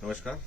Namaskar.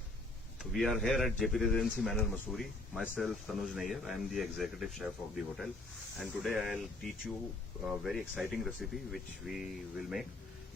We are here at JP Residency Manor, Mussoorie. Myself, Tanuj Nair. I am the executive chef of the hotel. And today I'll teach you a very exciting recipe which we will make.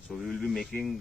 So we will be making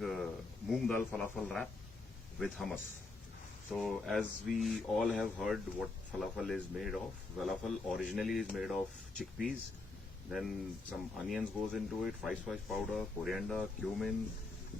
moong dal falafel wrap with hummus. So as we all have heard what falafel is made of, falafel originally is made of chickpeas. Then some onions goes into it, spice powder, coriander, cumin,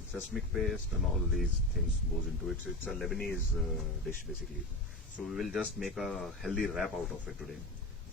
sesame paste, and all these things goes into it. So it's a Lebanese dish basically. So we will just make a healthy wrap out of it today.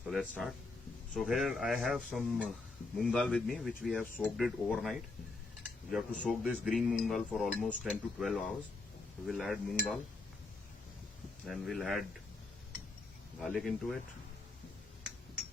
So let's start. So here I have some moong dal with me, which we have soaked it overnight. We have to soak this green moong dal for almost 10 to 12 hours. We will add moong dal. Then we'll add garlic into it.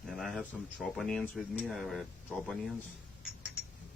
Then I have some chopped onions with me. I have chopped onions.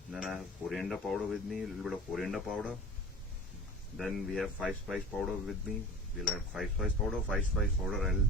Then I have coriander powder with me, a little bit of coriander powder. Then we have 5-spice powder with me. We'll add 5-spice powder. 5-spice powder I'll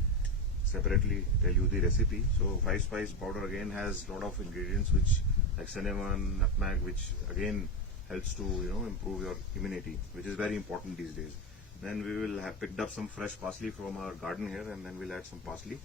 separately tell you the recipe. So 5-spice powder again has a lot of ingredients which like cinnamon, nutmeg, which again helps to improve your immunity, which is very important these days. Then we will have picked up some fresh parsley from our garden here, and then we'll add some parsley.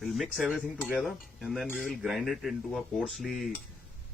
We'll mix everything together, and then we will grind it into a coarsely.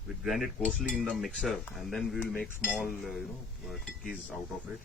We grind it coarsely in the mixer, and then we will make small, tikkis out of it.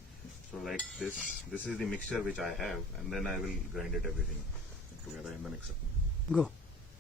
So like this is the mixture which I have, and then I will grind it everything together in the mixer. Go.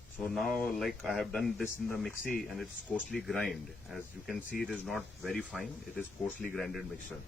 So now, like I have done this in the mixie, and it's coarsely grind. As you can see, it is not very fine. It is coarsely grinded mixture.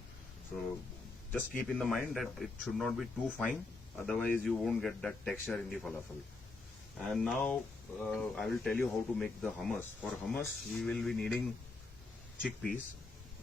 So just keep in the mind that it should not be too fine. Otherwise, you won't get that texture in the falafel. And now I will tell you how to make the hummus. For hummus, we will be needing chickpeas.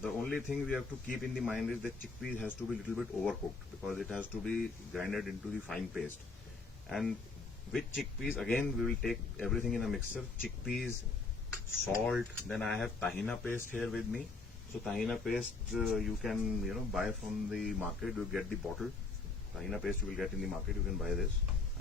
The only thing we have to keep in the mind is that chickpeas has to be a little bit overcooked because it has to be grinded into the fine paste. And with chickpeas, again, we will take everything in a mixer. Chickpeas, salt, then I have tahina paste here with me. So tahina paste you can buy from the market. You get the bottle. Tahina paste you will get in the market. You can buy this.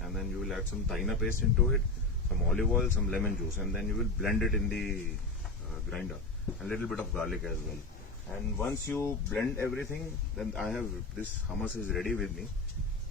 And then you will add some tahina paste into it, some olive oil, some lemon juice, and then you will blend it in the grinder, and a little bit of garlic as well. And once you blend everything, then I have this hummus is ready with me.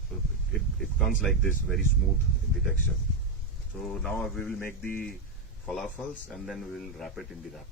So it comes like this, very smooth in the texture. So now we will make the falafels, and then we will wrap it in the wrap.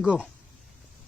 Go.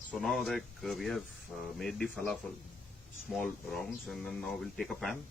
So now that we have made the falafel, small rounds, and then now we'll take a pan.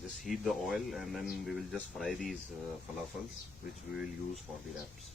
Just heat the oil, and then we will just fry these falafels, which we will use for the wraps.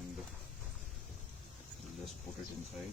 And we'll just put it inside.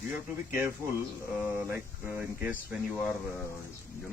You have to be careful, in case when you are,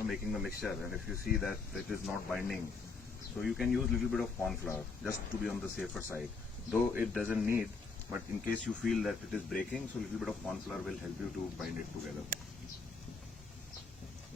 making the mixture, and if you see that it is not binding, so you can use a little bit of corn flour just to be on the safer side. Though it doesn't need, but in case you feel that it is breaking, so a little bit of corn flour will help you to bind it together.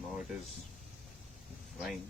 Now it is frying.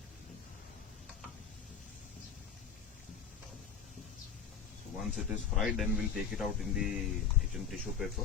So once it is fried, then we'll take it out in the kitchen tissue paper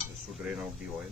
just to drain out the oil.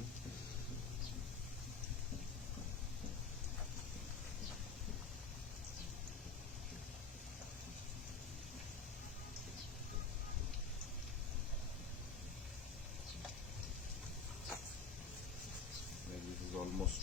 This is almost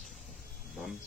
done.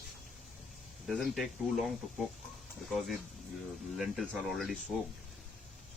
It doesn't take too long to cook because the lentils are already soaked.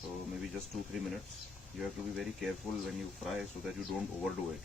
So maybe just 2-3 minutes. You have to be very careful when you fry so that you don't overdo it.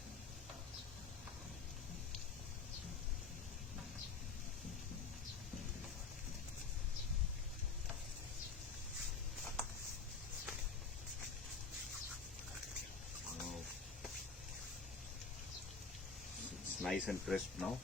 Now, it's nice and crisp now.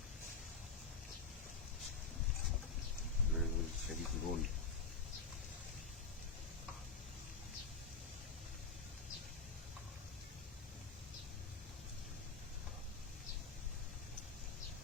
Ready to roll.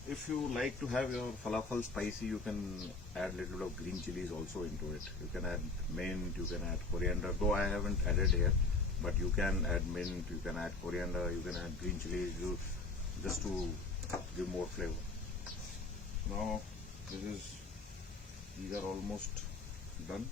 If you like to have your falafel spicy, you can add a little bit of green chilies also into it. You can add mint, you can add coriander, though I haven't added here, but you can add mint, you can add coriander, you can add green chilies, just to give more flavor. Now these are almost done.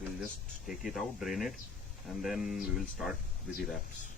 We'll just take it out, drain it, and then we will start with the wraps.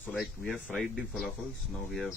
So like we have fried the falafels, now we have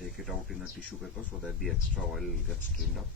take it out in a tissue paper so that the extra oil gets cleaned up.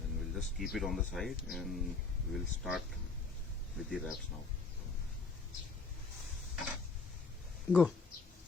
Then we'll just keep it on the side and we will start with the wraps now. Go.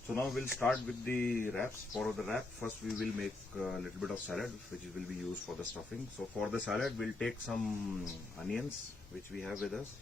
So now we'll start with the wraps. For the wrap, first we will make a little bit of salad, which will be used for the stuffing. So for the salad, we'll take some onions, which we have with us.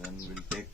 Then we'll take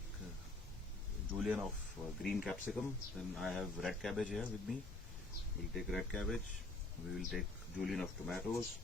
julienne of green capsicum. Then I have red cabbage here with me. We'll take red cabbage. We will take julienne of tomatoes,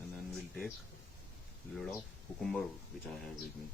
and then we'll take a little of cucumber, which I have with me.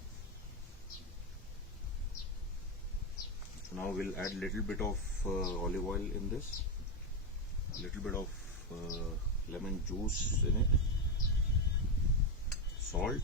Now we'll add little bit of olive oil in this, little bit of lemon juice in it, salt,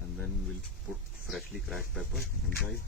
and then we'll put freshly cracked pepper inside.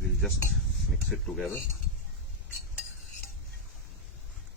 We'll just mix it together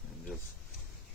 and just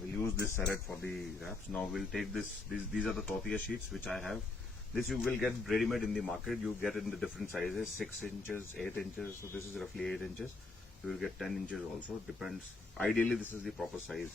we'll use this salad for the wraps. Now we'll take these are the tortilla sheets which I have. This you will get ready-made in the market. You get in the different sizes, 6 inches, 8 inches. So this is roughly 8 inches. You will get 10 inches also. Depends. Ideally, this is the proper size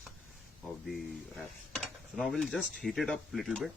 of the wraps. So now we'll just heat it up a little bit.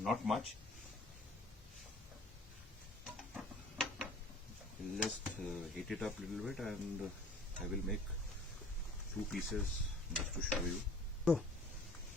Not much. We'll just heat it up a little bit, and I will make 2 pieces just to show you. Go.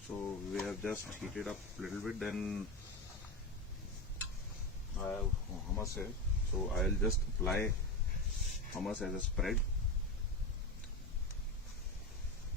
So we have just heated up a little bit, then I have hummus here. So I'll just apply hummus as a spread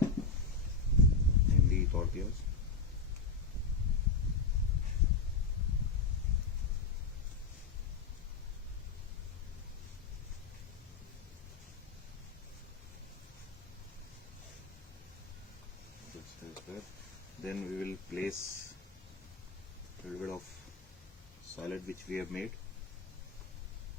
in the tortillas. Then we will place a little bit of salad which we have made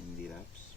in the wraps.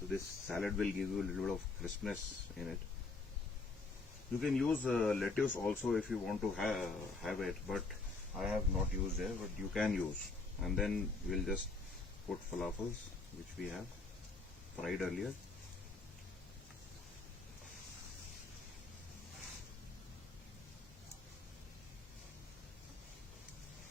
So this salad will give you a little bit of crispness in it. You can use lettuce also if you want to have it, but I have not used it, but you can use. And then we'll just put falafels which we have fried earlier.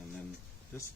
And then just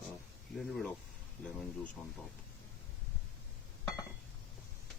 a little bit of lemon juice on top.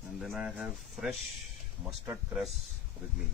And then I have fresh mustard cress with me.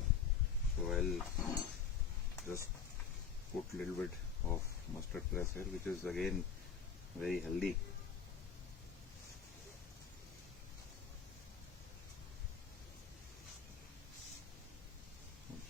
So I'll just put a little bit of mustard cress here, which is again very healthy.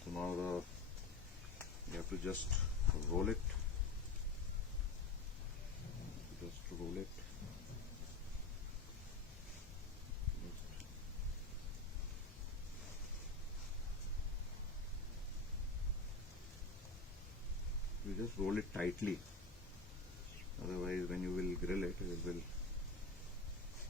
So now you have to just roll it. Just roll it. You just roll it tightly. Otherwise, when you will grill it, it will.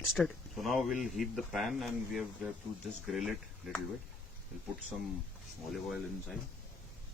Start. So now we'll heat the pan and we have to just grill it a little bit. We'll put some olive oil inside,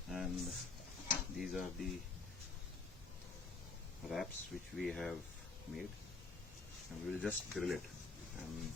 and these are the wraps which we have made, and we'll just grill it, and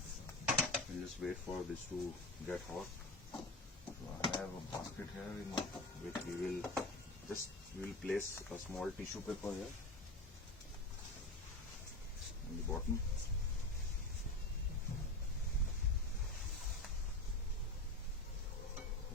we'll just wait for this to get hot. So I have a basket here in which we will place a small tissue paper here on the bottom.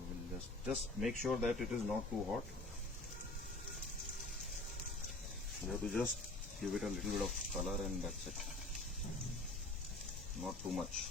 We'll just make sure that it is not too hot. You have to just give it a little bit of color, and that's it. Not too much.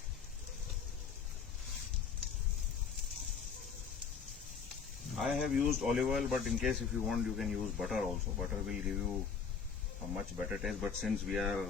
I have used olive oil, but in case if you want, you can use butter also. Butter will give you a much better taste, but since we are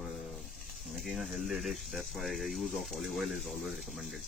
making a healthy dish, that's why the use of olive oil is always recommended.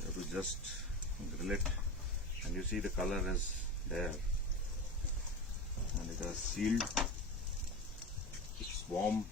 You have to just grill it And you see the color is there, and it is sealed. It's warm,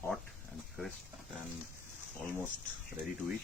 hot and crisp and almost ready to eat.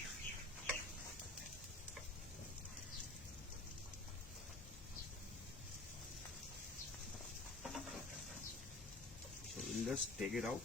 So we'll just take it out.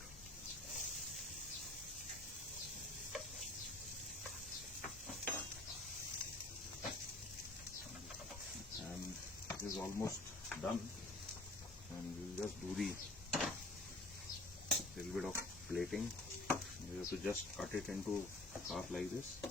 And it is almost done, and we'll just do the little bit of plating. You have to just cut it into half like this. You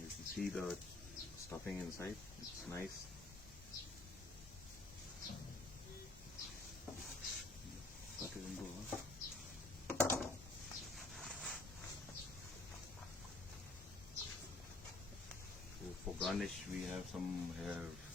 can see the stuffing inside. It's nice. Cut it into half. So for garnish, we have some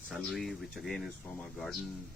celery, which again is from our garden.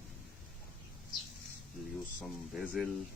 We'll use some basil.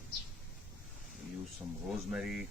We'll use some rosemary,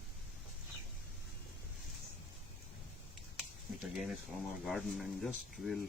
which again is from our garden, and just will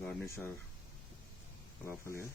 garnish our falafel here.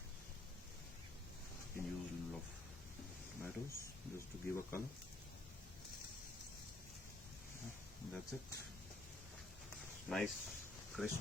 You can use a little of tomatoes just to give a color. And that's it. Nice, crisp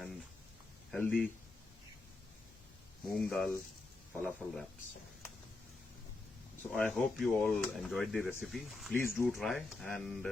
and healthy moong dal falafel wraps. So I hope you all enjoyed the recipe. Please do try, and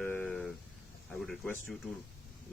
I would request you to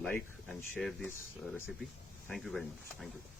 like and share this recipe. Thank you very much. Thank you.